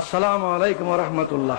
আসসালামু আলাইকুম ওয়া রাহমাতুল্লাহ।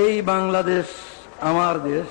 এই বাংলাদেশ আমার দেশ,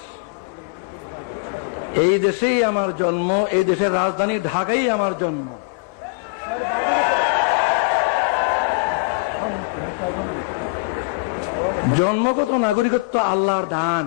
এই দেশেই আমার জন্ম, এই দেশের রাজধানী ঢাকাই আমার জন্ম। জন্মগত নাগরিকত্ব আল্লাহর দান।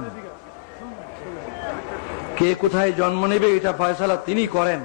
কে কোথায় জন্ম নেবে এটা ফয়সালা তিনি করেন।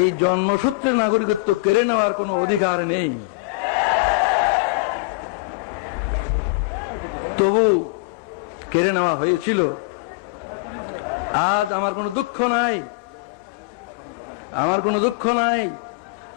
এই জন্মসূত্রে নাগরিকত্ব কেড়ে নেওয়ার কোনো অধিকার নেই। তবু কেড়ে নেওয়া হয়েছিল। আজ আমার কোনো দুঃখ নাই, আমার কোনো দুঃখ নাই।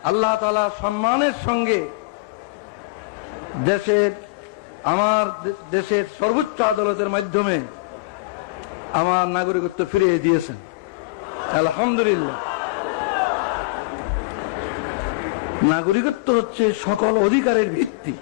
আল্লাহ তাআলা সম্মানের সঙ্গে আমার দেশের সর্বোচ্চ আদালতের মাধ্যমে আমার নাগরিকত্ব ফিরিয়ে দিয়েছেন, আলহামদুলিল্লাহ। নাগরিকত্ব হচ্ছে সকল অধিকারের ভিত্তি।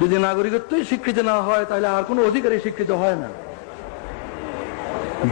যদি নাগরিকত্বই স্বীকৃত না হয় তাহলে আর কোনো অধিকারই স্বীকৃত হয় না।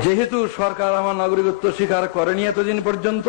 যেহেতু সরকার আমার নাগরিকত্ব স্বীকার করেনি এতদিন পর্যন্ত,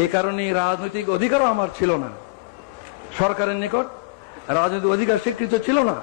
এই কারণে রাজনৈতিক অধিকারও আমার ছিল না। সরকারের নিকট রাজনৈতিক অধিকার স্বীকৃত ছিল না,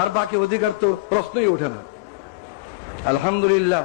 আর বাকি অধিকার তো প্রশ্নই ওঠে না। আলহামদুলিল্লাহ,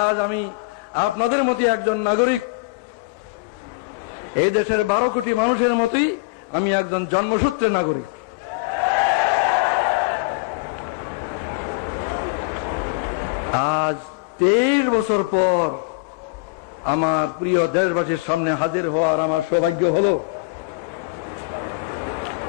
আজ আমি আপনাদের মতো একজন নাগরিক, এই দেশের 12 কোটি মানুষের মতোই আমি একজন জন্মসূত্রে নাগরিক। আজ 23 বছর পর আমার প্রিয় দেশবাসীর সামনে হাজির হওয়ার আমার সৌভাগ্য হলো।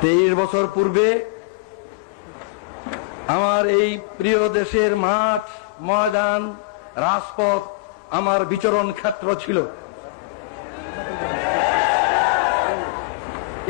23 বছর পূর্বে আমার এই প্রিয় দেশের মাঠ, ময়দান, রাজপথ আমার বিচরণ ক্ষেত্র ছিল।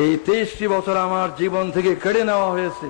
এই 23টি বছর আমার জীবন থেকে কেড়ে নেওয়া হয়েছে।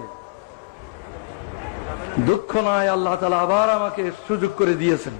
দুঃখ নয়, আল্লাহ তাআলা আবার আমাকে সুযোগ করে দিয়েছেন।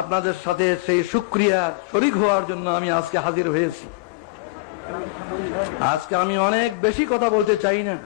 আপনাদের সাথে সেই শুকরিয়া শরীক হওয়ার জন্য আমি আজকে হাজির হয়েছি। আজকে আমি অনেক বেশি কথা বলতে চাই না,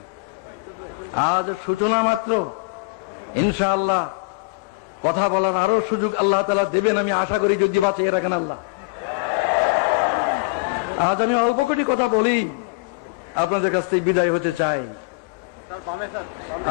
আজ সূচনা মাত্র। ইনশাআল্লাহ কথা বলার আরো সুযোগ আল্লাহ তাআলা দেবেন, আমি আশা করি, যদি বাঁচিয়ে রাখেন আল্লাহ। আজ আমি অল্প কটি কথা বলি, আপনাদের কাছ থেকে বিদায় হতে চাই।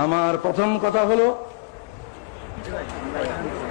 আমার প্রথম কথা হলো,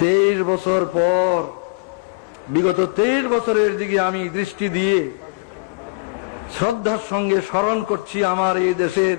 23 বছর পর, বিগত 23 বছরের দিকে আমি দৃষ্টি দিয়ে শ্রদ্ধার সঙ্গে স্মরণ করছি আমার এই দেশের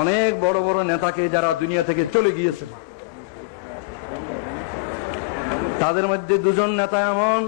অনেক বড় বড় নেতাকে, যারা দুনিয়া থেকে চলে গিয়েছে। তাদের মধ্যে 2 জন নেতা এমন,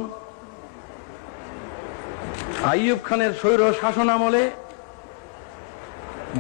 আইয়ুব খানের স্বৈর শাসন আমলে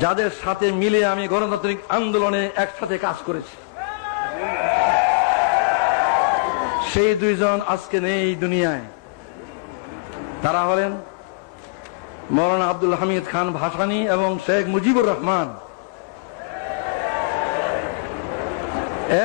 যাদের সাথে মিলে আমি গণতান্ত্রিক আন্দোলনে একসাথে কাজ করেছি, সেই 2 জন আজকে নেই দুনিয়ায়। তারা হলেন মৌলানা আব্দুল হামিদ খান ভাসানী এবং শেখ মুজিবুর রহমান।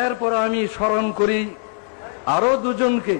এরপর আমি স্মরণ করি আরো 2 জনকে।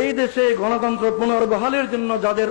এই দেশে গণতন্ত্র পুনর্বহালের জন্য যাদের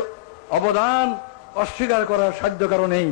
অবদান অস্বীকার করার সাধ্য কারণ নেই,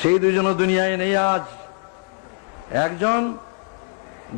সেই 2 জন দুনিয়ায় নেই আজ। একজন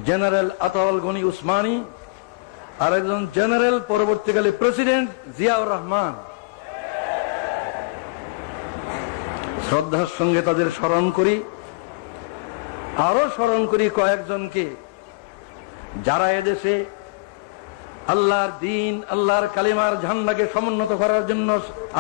জেনারেল আতাউল গনি উসমানী, আর একজন জেনারেল পরবর্তীকালে প্রেসিডেন্ট জিয়াউর রহমান। শ্রদ্ধার সঙ্গে তাদের স্মরণ করি। আরো স্মরণ করি কয়েকজনকে, যারা এদেশে আল্লাহর দ্বীন, আল্লাহর কালিমার ঝান্ডাকে সমুন্নত করার জন্য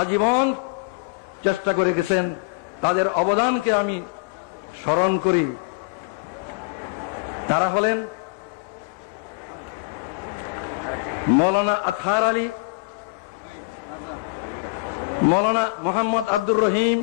আজীবন চেষ্টা করে গেছেন। তাদের অবদানকে আমি স্মরণ করি। তারা হলেন মৌলানা আতহার আলী, মৌলানা মোহাম্মদ আব্দুর রহিম,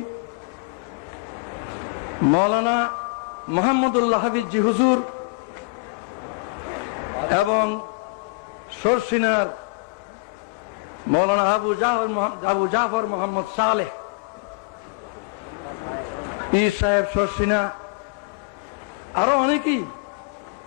মৌলানা মোহাম্মদুল্লাহ হাফিজ জি হুজুর এবং সরসিনার মৌলানা আবু জাফর মোহাম্মদ সালেহ পীর সাহেব সরসিনা, আরো অনেকেই।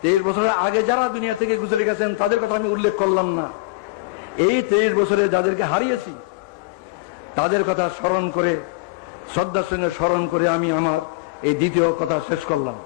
23 বছরের আগে যারা দুনিয়া থেকে গুজরে গেছেন তাদের কথা আমি উল্লেখ করলাম না। এই 23 বছরে যাদেরকে হারিয়েছি তাদের কথা স্মরণ করে, শ্রদ্ধার সঙ্গে স্মরণ করে আমি আমার এই দ্বিতীয় কথা শেষ করলাম।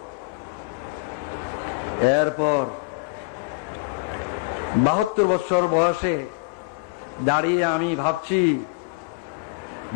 এরপর 72 বছর বয়সে দাঁড়িয়ে আমি ভাবছি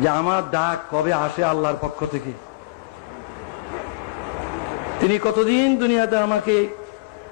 যে আমার ডাক কবে আসে আল্লাহর পক্ষ থেকে। তিনি কতদিন দুনিয়াতে আমাকে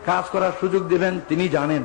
কাজ করার সুযোগ দেবেন তিনি জানেন।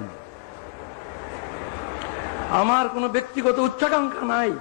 আমার কোনো ব্যক্তিগত উচ্চাকাঙ্ক্ষা নাই,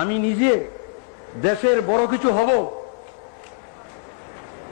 আমি নিজে দেশের বড় কিছু হব,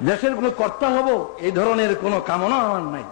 দেশের কোনো কর্তা হব, এই ধরনের কোনো কামনা আমার নাই।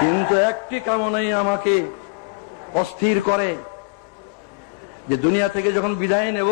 কিন্তু একটি কামনাই আমাকে অস্থির করে, যে দুনিয়া থেকে যখন বিদায় নেব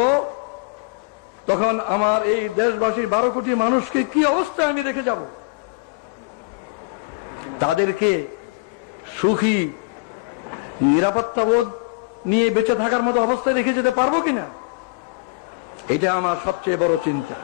তখন আমার এই দেশবাসীর 12 কোটি মানুষকে কি অবস্থায় আমি রেখে যাব, তাদেরকে সুখী নিরাপত্তাবোধ নিয়ে বেঁচে থাকার মতো অবস্থায় রেখে যেতে পারবো কিনা, এটা আমার সবচেয়ে বড় চিন্তা।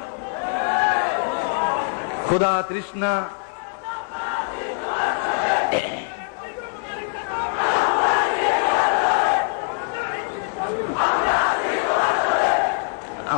ক্ষুধা তৃষ্ণা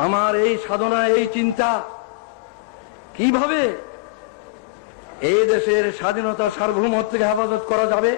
আমার এই সাধনা, এই চিন্তা, কিভাবে এই দেশের স্বাধীনতা সার্বভৌমত্বকে হেফাজত করা যাবে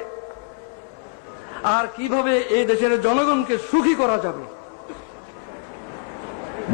আর কিভাবে এই দেশের জনগণকে সুখী করা যাবে।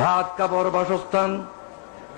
ভাত কাপড় বাসস্থান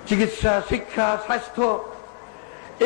চিকিৎসা শিক্ষা স্বাস্থ্য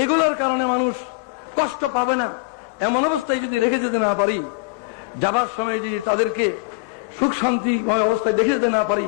এগুলোর কারণে মানুষ কষ্ট পাবে না, এমন অবস্থায় যদি রেখে যেতে না পারি, যাবার সময় যদি তাদেরকে সুখ শান্তিময় অবস্থায় দেখে যেতে না পারি,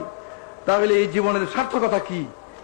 তাহলে এই জীবনের সার্থকতা কি?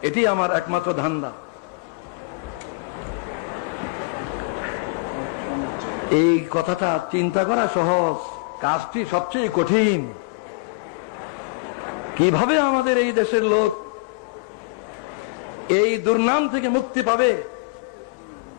এটি আমার একমাত্র ধান্দা। এই কথাটা চিন্তা করা সহজ, কাজটি সবচেয়ে কঠিন। কিভাবে আমাদের এই দেশের লোক এই দুর্নাম থেকে মুক্তি পাবে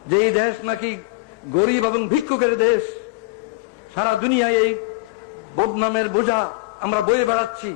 যে এই দেশ নাকি গরিব এবং ভিক্ষুকের দেশ, সারা দুনিয়ায় এই বদনামের বোঝা আমরা বয়ে বেড়াচ্ছি।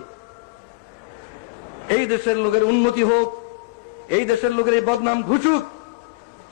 এই দেশের লোকের উন্নতি হোক, এই দেশের লোকের এই বদনাম ঘুচুক,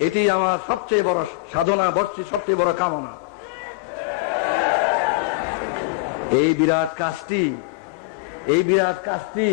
এটি আমার সবচেয়ে বড় সাধনা, সবচেয়ে বড় কামনা। এই বিরাট কাজটি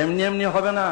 এমনি এমনি হবে না,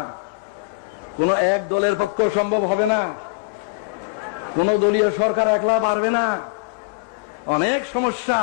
কোন এক দলের পক্ষে সম্ভব হবে না, কোন দলীয় সরকার একলা পারবে না, অনেক সমস্যা।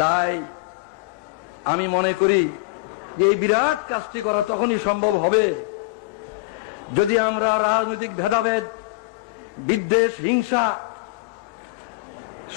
তাই আমি মনে করি যে এই বিরাট কাজটি করা তখনই সম্ভব হবে যদি আমরা রাজনৈতিক ভেদাভেদ, বিদ্বেষ, হিংসা,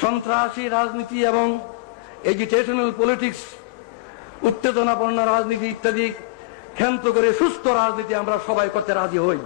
সন্ত্রাসী রাজনীতি এবং এজিটেশনাল পলিটিক্স, উত্তেজনাপূর্ণ রাজনীতি ইত্যাদি ক্ষান্ত করে সুস্থ রাজনীতি আমরা সবাই করতে রাজি হই।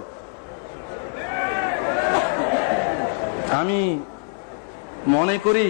আমি মনে করি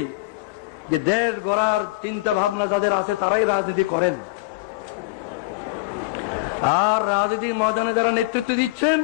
যে দেশ গড়ার চিন্তা ভাবনা যাদের আছে তারাই রাজনীতি করেন, আর রাজনীতির ময়দানে যারা নেতৃত্ব দিচ্ছেন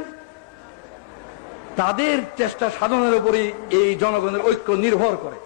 তাদের চেষ্টা সাধনের উপরই এই জনগণের ঐক্য নির্ভর করে।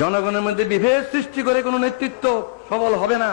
জনগণের মধ্যে বিভেদ সৃষ্টি করে কোনো নেতৃত্ব সফল হবে না।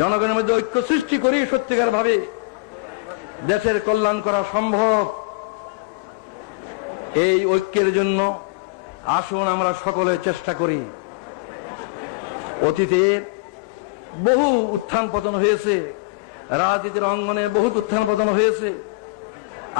জনগণের মধ্যে ঐক্য সৃষ্টি করে সত্যিকার ভাবে দেশের কল্যাণ করা সম্ভব। এই ঐক্যের জন্য আসুন আমরা সকলে চেষ্টা করি। অতীতের বহু উত্থান পতন হয়েছে, রাজনীতির অঙ্গনে বহুত উত্থান পতন হয়েছে।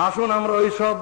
আসুন আমরা ওইসব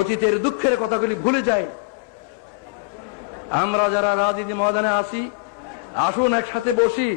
অতীতের দুঃখের কথাগুলি ভুলে যাই। আমরা যারা রাজনীতি ময়দানে আসি, আসুন একসাথে বসি,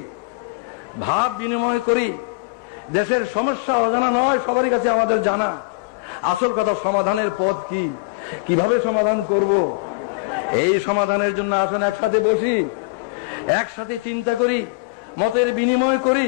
ভাব বিনিময় করি। দেশের সমস্যা অজানা নয়, সবারই কাছে আমাদের জানা। আসল কথা সমাধানের পথ কি, কিভাবে সমাধান করব, এই সমাধানের জন্য আসুন একসাথে বসি, একসাথে চিন্তা করি, মতের বিনিময় করি।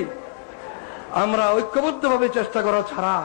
আমরা ঐক্যবদ্ধভাবে চেষ্টা করা ছাড়া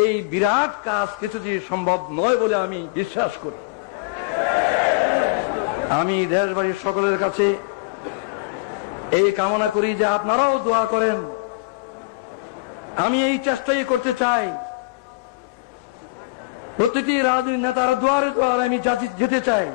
এই বিরাট কাজ কিছুটি সম্ভব নয় বলে আমি বিশ্বাস করি। আমি দেশবাসীর সকলের কাছে এই কামনা করি যে আপনারাও দোয়া করেন। আমি এই চেষ্টাই করতে চাই, প্রতিটি রাজনৈতিক নেতার দুয়ারে দুয়ারে আমি যেতে চাই,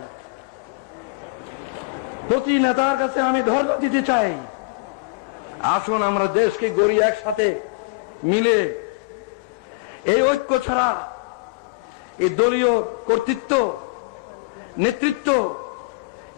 প্রতি নেতার কাছে আমি ধৈর্য দিতে চাই। আসুন আমরা দেশকে গড়ি একসাথে মিলে। এই ঐক্য ছাড়া এই দলীয় কর্তৃত্ব, নেতৃত্ব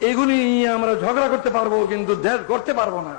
এগুলি নিয়ে আমরা ঝগড়া করতে পারবো, কিন্তু দেশ গড়তে পারবো না।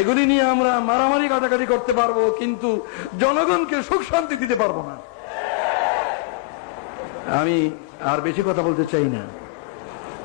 এগুলি নিয়ে আমরা মারামারি কাটাকাটি করতে পারবো, কিন্তু জনগণকে সুখ শান্তি দিতে পারবো না। আমি আর বেশি কথা বলতে চাই না।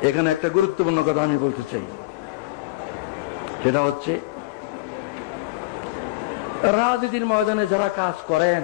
এখানে একটা গুরুত্বপূর্ণ কথা আমি বলতে চাই, সেটা হচ্ছে রাজনীতির ময়দানে যারা কাজ করেন,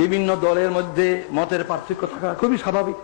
বিভিন্ন দলের মধ্যে মতের পার্থক্য থাকা খুবই স্বাভাবিক,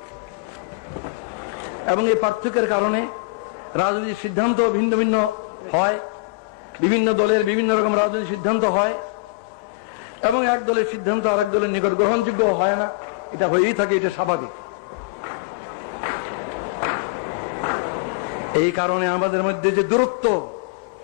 এবং এই পার্থক্যের কারণে রাজনৈতিক সিদ্ধান্ত ভিন্ন ভিন্ন হয়। বিভিন্ন দলের বিভিন্ন রকম রাজনৈতিক সিদ্ধান্ত হয়, এবং এক দলের সিদ্ধান্ত আরেক দলের নিকট গ্রহণযোগ্য হয় না। এটা হয়েই থাকে, এটা স্বাভাবিক। এই কারণে আমাদের মধ্যে যে দূরত্ব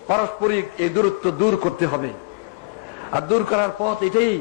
পারস্পরিক, এই দূরত্ব দূর করতে হবে। আর দূর করার পথ এটাই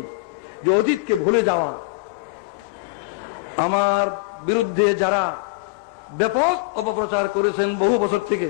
যে অতীতকে ভুলে যাওয়া। আমার বিরুদ্ধে যারা ব্যাপক অপপ্রচার করেছেন বহু বছর থেকে,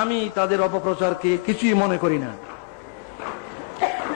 আমি তাদের অপপ্রচারকে কিছুই মনে করি না।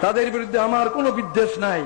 তাদের বিরুদ্ধে আমার কোনো বিদ্বেষ নাই,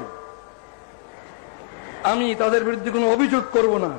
আমি তাদের বিরুদ্ধে কোনো অভিযোগ করব না।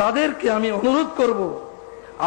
তাদেরকে আমি অনুরোধ করব,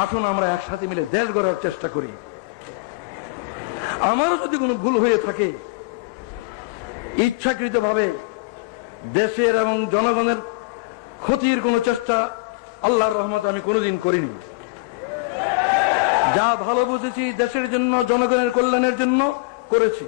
আসুন আমরা একসাথে মিলে দেশ গড়ার চেষ্টা করি। আমারও যদি কোনো ভুল হয়ে থাকে, ইচ্ছাকৃতভাবে দেশের এবং জনগণের ক্ষতির কোনো চেষ্টা আল্লাহর রহমতে আমি কোনোদিন করিনি। যা ভালো বুঝেছি দেশের জন্য, জনগণের কল্যাণের জন্য করেছি।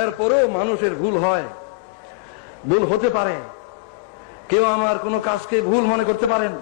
এরপরেও মানুষের ভুল হয়, ভুল হতে পারে। কেউ আমার কোনো কাজকে ভুল মনে করতে পারেন,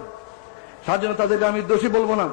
সাধারণত তাদেরকে আমি দোষী বলবো না।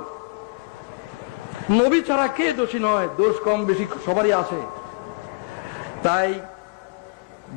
নবী ছাড়া কে দোষী নয়? দোষ কম বেশি সবারই আছে। তাই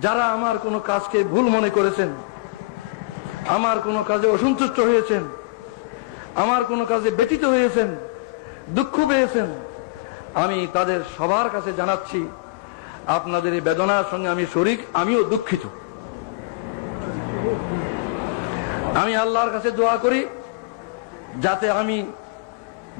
যারা আমার কোনো কাজকে ভুল মনে করেছেন, আমার কোনো কাজে অসন্তুষ্ট হয়েছেন, আমার কোনো কাজে ব্যথিত হয়েছেন, দুঃখ পেয়েছেন, আমি তাদের সবার কাছে জানাচ্ছি, আপনাদের এই বেদনার সঙ্গে আমি শরীক, আমিও দুঃখিত। আমি আল্লাহর কাছে দোয়া করি যাতে আমি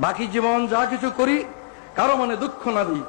বাকি জীবন যা কিছু করি কারো মনে দুঃখ না দিই,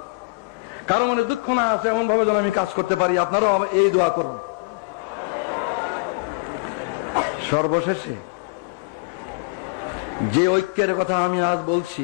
কারো মনে দুঃখ না আসে এমন ভাবে যেন আমি কাজ করতে পারি। আপনারাও এই দোয়া করুন। সর্বশেষে যে ঐক্যের কথা আমি আজ বলছি,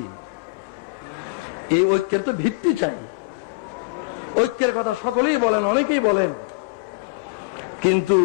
এই ঐক্যের তো ভিত্তি চাই। ঐক্যের কথা সকলেই বলেন, অনেকেই বলেন, কিন্তু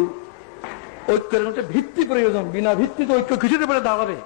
ঐক্যের একটা ভিত্তি প্রয়োজন। বিনা ভিত্তিতে ঐক্য কিছুর উপরে দাঁড়াবে?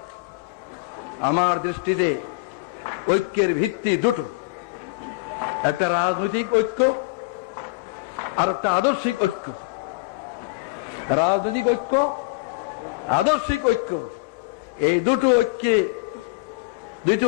আমার দৃষ্টিতে ঐক্যের ভিত্তি দুটো, একটা রাজনৈতিক ঐক্য আর একটা আদর্শিক ঐক্য। রাজনৈতিক ঐক্য, আদর্শিক ঐক্য, এই দুটো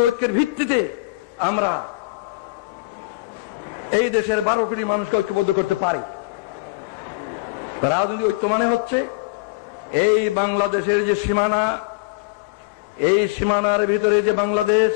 ঐক্যের ভিত্তিতে আমরা এই দেশের 12 কোটি মানুষকে ঐক্যবদ্ধ করতে পারি। রাজনৈতিক ঐক্য মানে হচ্ছে এই বাংলাদেশের যে সীমানা, এই সীমানার ভিতরে যে বাংলাদেশ,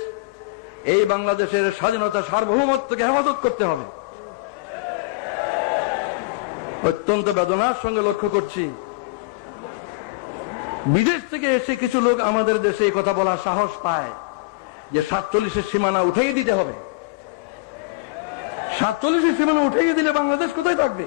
এই বাংলাদেশের স্বাধীনতা সার্বভৌমত্বকে হেফাজত করতে হবে। অত্যন্ত বেদনার সঙ্গে লক্ষ্য করছি, বিদেশ থেকে এসে কিছু লোক আমাদের দেশে এই কথা বলার সাহস পায় যে 47-এর সীমানা উঠিয়ে দিতে হবে। 47-এর সীমানা উঠিয়ে দিলে বাংলাদেশ কোথায় থাকবে?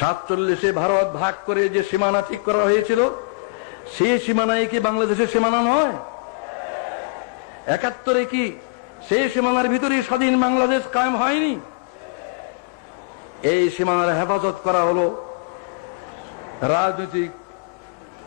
47-এ ভারত ভাগ করে যে সীমানা ঠিক করা হয়েছিল, সেই সীমানায় কি বাংলাদেশের সীমানা নয়? 71-এ কি সেই সীমানার ভিতরে স্বাধীন বাংলাদেশ কায়েম হয়নি? এই সীমানার হেফাজত করা হলো রাজনৈতিক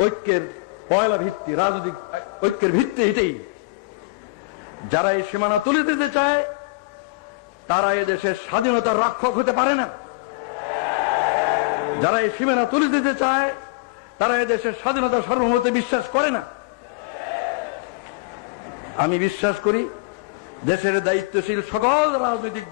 ঐক্যের পয়লা ভিত্তি। রাজনৈতিক ঐক্যের ভিত্তি এটাই। যারা এই সীমানা তুলে দিতে চায় তারা এদেশের স্বাধীনতার রক্ষক হতে পারে না। যারা এই সীমানা তুলে দিতে চায় তারা এদেশের স্বাধীনতা সার্বভৌমত্বে বিশ্বাস করে না। আমি বিশ্বাস করি দেশের দায়িত্বশীল সকল রাজনৈতিক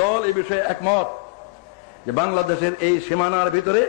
দল এই বিষয়ে একমত যে বাংলাদেশের এই সীমানার ভিতরে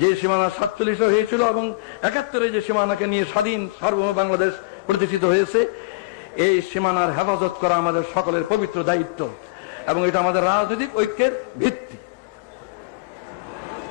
যে সীমানা 47 হয়েছিল এবং 71-এ যে সীমানাকে নিয়ে স্বাধীন সার্বভৌম বাংলাদেশ প্রতিষ্ঠিত হয়েছে, এই সীমানার হেফাজত করা আমাদের সকলের পবিত্র দায়িত্ব এবং এটা আমাদের রাজনৈতিক ঐক্যের ভিত্তি।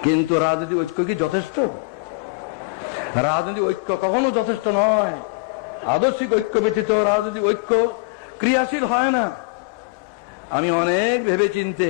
কিন্তু রাজনৈতিক ঐক্য কি যথেষ্ট? রাজনৈতিক ঐক্য কখনো যথেষ্ট নয়। আদর্শিক ঐক্য ব্যতীত রাজনৈতিক ঐক্য ক্রিয়াশীল হয় না। আমি অনেক ভেবে চিন্তে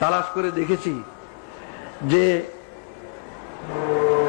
তালাশ করে দেখেছি যে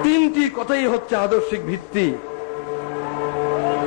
তিনটি কথাই হচ্ছে আদর্শিক ভিত্তি,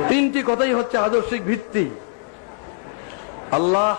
তিনটি কথাই হচ্ছে আদর্শিক ভিত্তি। আল্লাহ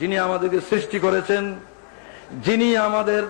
যিনি আমাদেরকে সৃষ্টি করেছেন, যিনি আমাদের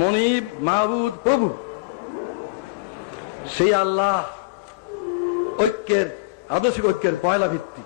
মনিব, মাহবুদ, প্রভু, সেই আল্লাহ ঐক্যের, আদর্শিক ঐক্যের পয়লা ভিত্তি।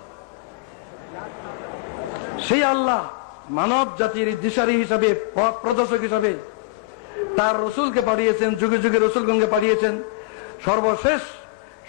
সেই আল্লাহ মানব জাতির দিশারি হিসাবে, পথ প্রদর্শক হিসাবে তার রসুলকে পাঠিয়েছেন, যুগে যুগে রসুলগণকে পাঠিয়েছেন।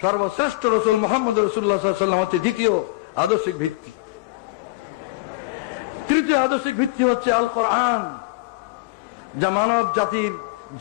সর্বশ্রেষ্ঠ রসুল মুহাম্মদ রাসূলুল্লাহ সাল্লাল্লাহু আলাইহি ওয়াসাল্লাম হচ্ছে দ্বিতীয় আদর্শিক ভিত্তি। তৃতীয় আদর্শিক ভিত্তি হচ্ছে আল কোরআন, যা মানব জাতির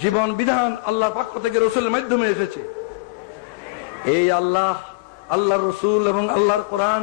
জীবন বিধান আল্লাহর পক্ষ থেকে রসুলের মাধ্যমে এসেছে। এই আল্লাহ, আল্লাহর রসুল এবং আল্লাহর কোরআন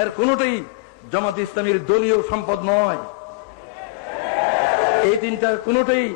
এর কোনটাই জামাত ইসলামীর দলীয় সম্পদ নয়। এই তিনটার কোনটাই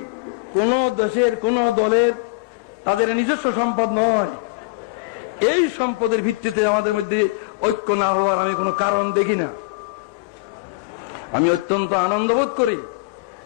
কোন দেশের, কোন দলের তাদের নিজস্ব সম্পদ নয়। এই সম্পদের ভিত্তিতে আমাদের মধ্যে ঐক্য না হওয়ার আমি কোনো কারণ দেখি না। আমি অত্যন্ত আনন্দ বোধ করি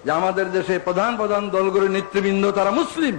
যে আমাদের দেশে প্রধান প্রধান দলগুলির নেতৃবৃন্দ তারা মুসলিম।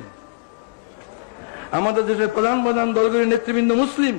আমাদের দেশের প্রধান প্রধান দলগুলির নেতৃবৃন্দ মুসলিম।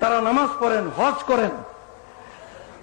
তারা নামাজ পড়েন, হজ করেন,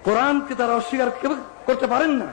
কোরআনকে তারা অস্বীকার করতে পারেন না।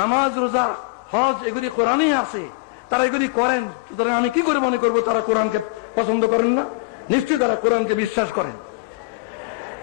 নামাজ, রোজা, হজ এগুলি কোরআনেই আছে, তারা এগুলি করেন। সুতরাং আমি কি করে মনে করবো তারা কোরআনকে পছন্দ করেন না? নিশ্চয়ই তারা কোরআনকে বিশ্বাস করেন।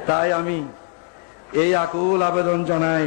তাই আমি এই আকুল আবেদন জানাই,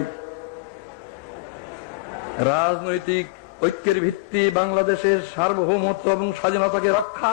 রাজনৈতিক ঐক্যের ভিত্তি বাংলাদেশের সার্বভৌমত্ব এবং স্বাধীনতাকে রক্ষা,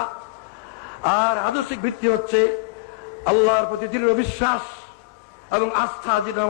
আর আদর্শিক ভিত্তি হচ্ছে আল্লাহর প্রতি দৃঢ় বিশ্বাস এবং আস্থা, যেটা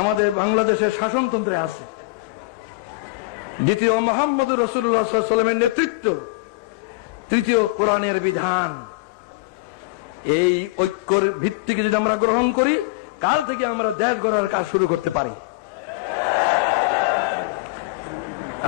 আমাদের বাংলাদেশের শাসনতন্ত্রে আছে। দ্বিতীয় মুহাম্মদ রাসূলুল্লাহ সাল্লাল্লাহু আলাইহি ওয়াসাল্লামের নেতৃত্ব, তৃতীয় কোরআনের বিধান। এই ঐক্যের ভিত্তিকে যদি আমরা গ্রহণ করি, কাল থেকে আমরা দেশ গড়ার কাজ শুরু করতে পারি।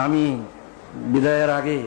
আমি বিদায়ের আগে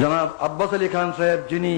জনাব আব্বাস আলী খান সাহেব, যিনি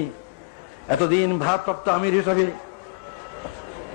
এতদিন ভারপ্রাপ্ত আমির হিসাবে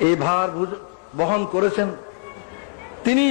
এই ভার বহন করেছেন, তিনি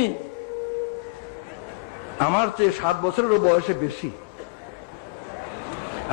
আমার চেয়ে 7 বছরেরও বয়সে বেশি।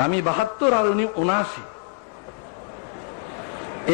আমি 72 আর উনি 79।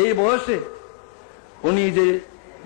এই বয়সে উনি যে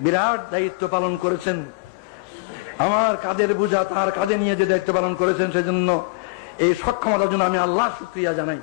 বিরাট দায়িত্ব পালন করেছেন, আমার কাঁধের বোঝা তার কাঁধে নিয়ে যে দায়িত্ব পালন করেছেন, সেজন্য এই সক্ষমতার জন্য আমি আল্লাহর শুকরিয়া জানাই।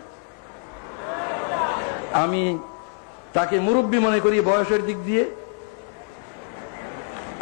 আমি তাকে মুরব্বী মনে করি বয়সের দিক দিয়ে।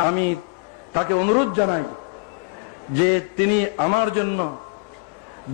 আমি তাকে অনুরোধ জানাই যে তিনি আমার জন্য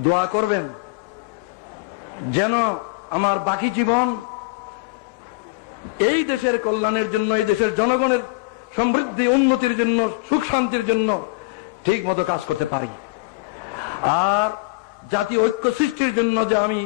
দোয়া করবেন, যেন আমার বাকি জীবন এই দেশের কল্যাণের জন্য, এই দেশের জনগণের সমৃদ্ধি, উন্নতির জন্য, সুখ শান্তির জন্য ঠিক মতো কাজ করতে পারি। আর জাতীয় ঐক্য সৃষ্টির জন্য যে আমি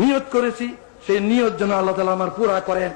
নিয়ত করেছি, সেই নিয়ত যেন আল্লাহ তাআলা আমার পুরা করেন।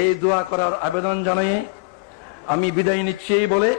এই দোয়া করার আবেদন জানিয়ে আমি বিদায় নিচ্ছি এই বলে,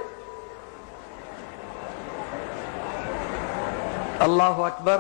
আল্লাহু আকবার,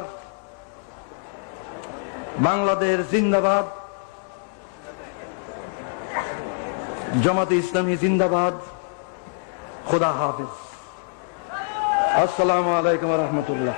বাংলাদেশ জিন্দাবাদ, জামাতে ইসলামী জিন্দাবাদ, খোদা হাফেজ। আসসালামু আলাইকুম ওয়া রাহমাতুল্লাহ।